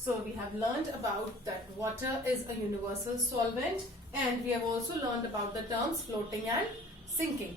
So we have learned about that water is a universal solvent, and we have also learned about the terms floating and sinking.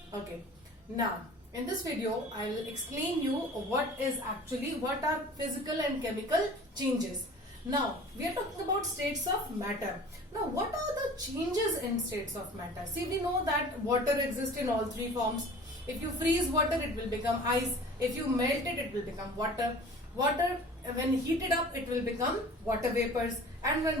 Okay. Now in this video I will explain you what are physical and chemical changes. Now we are talking about states of matter. Now what are the changes in states of matter? See, we know that water exists in all three forms. If you freeze water, it will become ice. If you melt it, it will become water. Water, when heated up, it will become water vapors, and when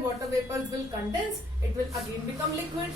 water vapors will condense, it will again become liquid.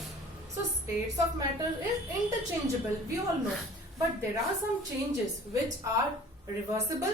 So states of matter is interchangeable, we all know, but there are some changes which are reversible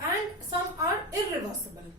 and some are irreversible.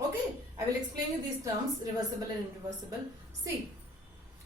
Okay, I will explain you these terms, reversible and irreversible. See,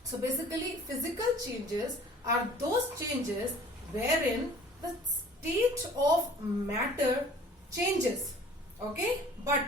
so basically physical changes are those changes wherein the state of matter changes, okay, but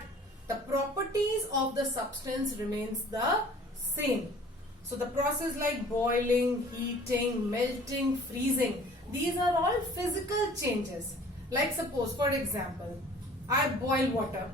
the properties of the substance remains the same. So the process like boiling, heating, melting, freezing, these are all physical changes. Like suppose, for example, I boil water,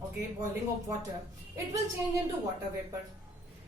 okay, boiling of water, it will change into water vapor,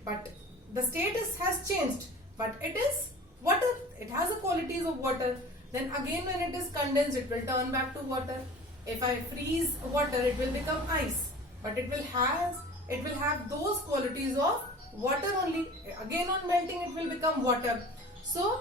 but the status has changed, but it is water, it has the qualities of water. Then again when it is condensed, it will turn back to water. If I freeze water, it will become ice, but it will have those qualities of water only. Again on melting, it will become water. So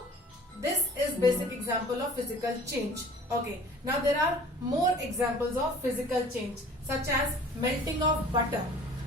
this is basic example of physical change. Okay, now there are more examples of physical change, such as melting of butter.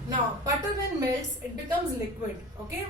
Now butter when melts, it becomes liquid. Okay,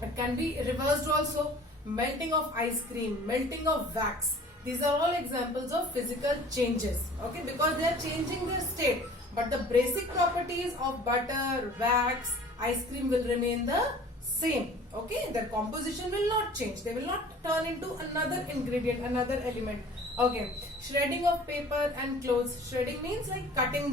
it can be reversed also. Melting of ice cream, melting of wax, these are all examples of physical changes, okay, because they are changing their state, but the basic properties of butter, wax, ice cream will remain the same. Okay, their composition will not change, they will not turn into another ingredient, another element. Okay, shredding of paper and clothes. Shredding means like cutting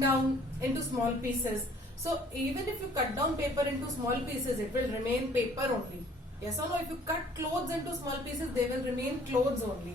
down into small pieces. So even if you cut down paper into small pieces, it will remain paper only. Yes or no? If you cut clothes into small pieces, they will remain clothes only.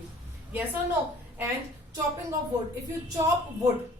Yes or no? And chopping of wood. If you chop wood,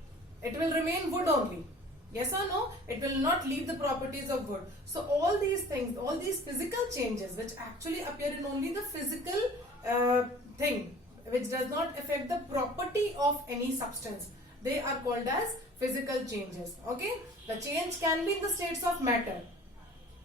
it will remain wood only. Yes or no? It will not leave the properties of wood. So all these things, all these physical changes which actually appear in only the physical thing, which does not affect the property of any substance, they are called as physical changes. Okay? The change can be in the states of matter.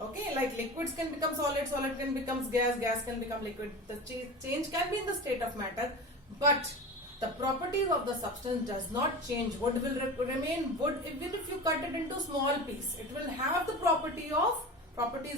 Okay, like liquids can become solid, solid can become gas, gas can become liquid. The change can be in the state of matter, but the properties of the substance does not change. Wood will remain wood even if you cut it into small piece. It will have the properties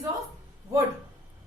of wood.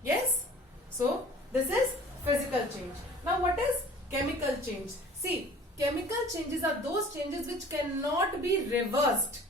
Yes? So this is physical change. Now what is chemical change? See, chemical changes are those changes which cannot be reversed.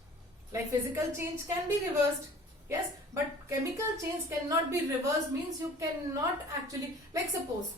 Like physical change can be reversed. Yes, but chemical change cannot be reversed, means you cannot actually, like suppose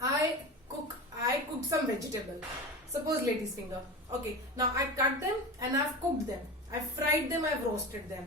I cooked some vegetable, suppose lady's finger. Okay, now I cut them and I've cooked them, I've fried them, I've roasted them.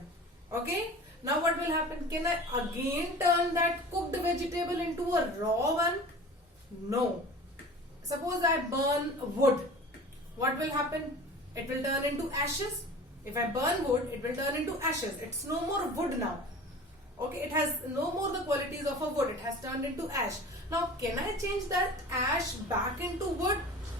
Okay, now what will happen? Can I again turn that cooked vegetable into a raw one? No. Suppose I burn wood, what will happen? It will turn into ashes. If I burn wood, it will turn into ashes. It's no more wood now. Okay, it has no more the qualities of a wood. It has turned into ash. Now, can I change that ash back into wood?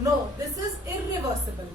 No, this is irreversible.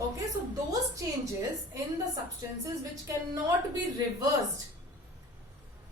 Okay, so those changes in the substances which cannot be reversed,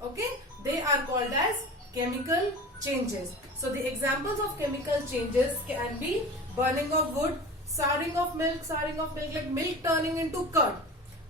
okay, they are called as chemical changes. So the examples of chemical changes can be burning of wood, souring of milk like milk turning into curd.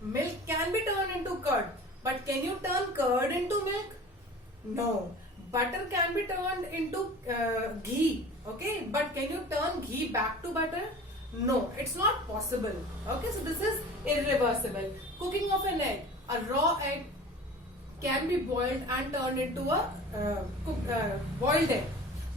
Milk can be turned into curd, but can you turn curd into milk? No. Butter can be turned into ghee, okay, but can you turn ghee back to butter? No, it's not possible. Okay, so this is irreversible. Cooking of an egg. A raw egg can be boiled and turned into a boiled egg,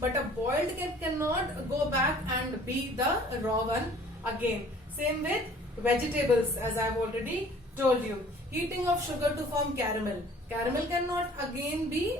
but a boiled egg cannot go back and be the raw one again. Same with vegetables, as I have already told you. Heating of sugar to form caramel. Caramel cannot again be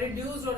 reduced, or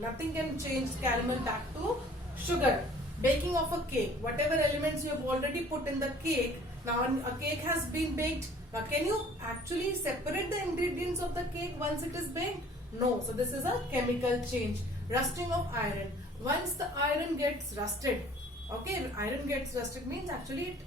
nothing can change caramel back to sugar. Baking of a cake. Whatever elements you have already put in the cake, Now a cake has been baked. Now can you actually separate the ingredients of the cake once it is baked? No. So this is a chemical change. Rusting of iron. Once the iron gets rusted, okay, iron gets rusted means actually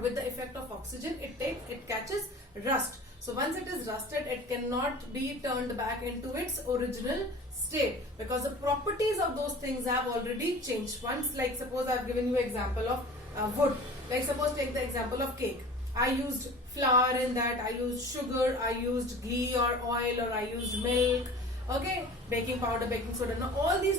with the effect of oxygen it catches rust. So once it is rusted, it cannot be turned back into its original state because the properties of those things have already changed. Once, like suppose I have given you example of wood. Like suppose take the example of cake. I used flour in that, I used sugar, I used ghee or oil, or I used milk, okay, baking powder, baking soda. Now all these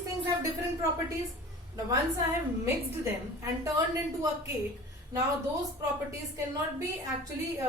things have different properties. Now once I have mixed them and turned into a cake, now those properties cannot be actually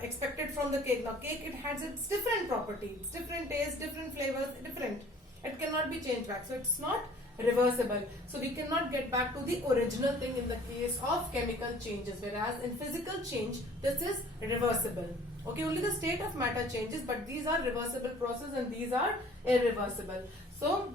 expected from the cake. Now cake, it has its different properties, different taste, different flavors, different. It cannot be changed back. So it's not reversible. So we cannot get back to the original thing in the case of chemical changes. Whereas in physical change, this is reversible. Okay, only the state of matter changes, but these are reversible processes and these are irreversible. So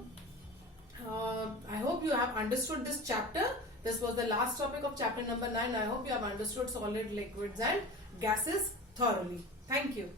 I hope you have understood this chapter. This was the last topic of chapter number 9. I hope you have understood solid, liquids and gases thoroughly. Thank you.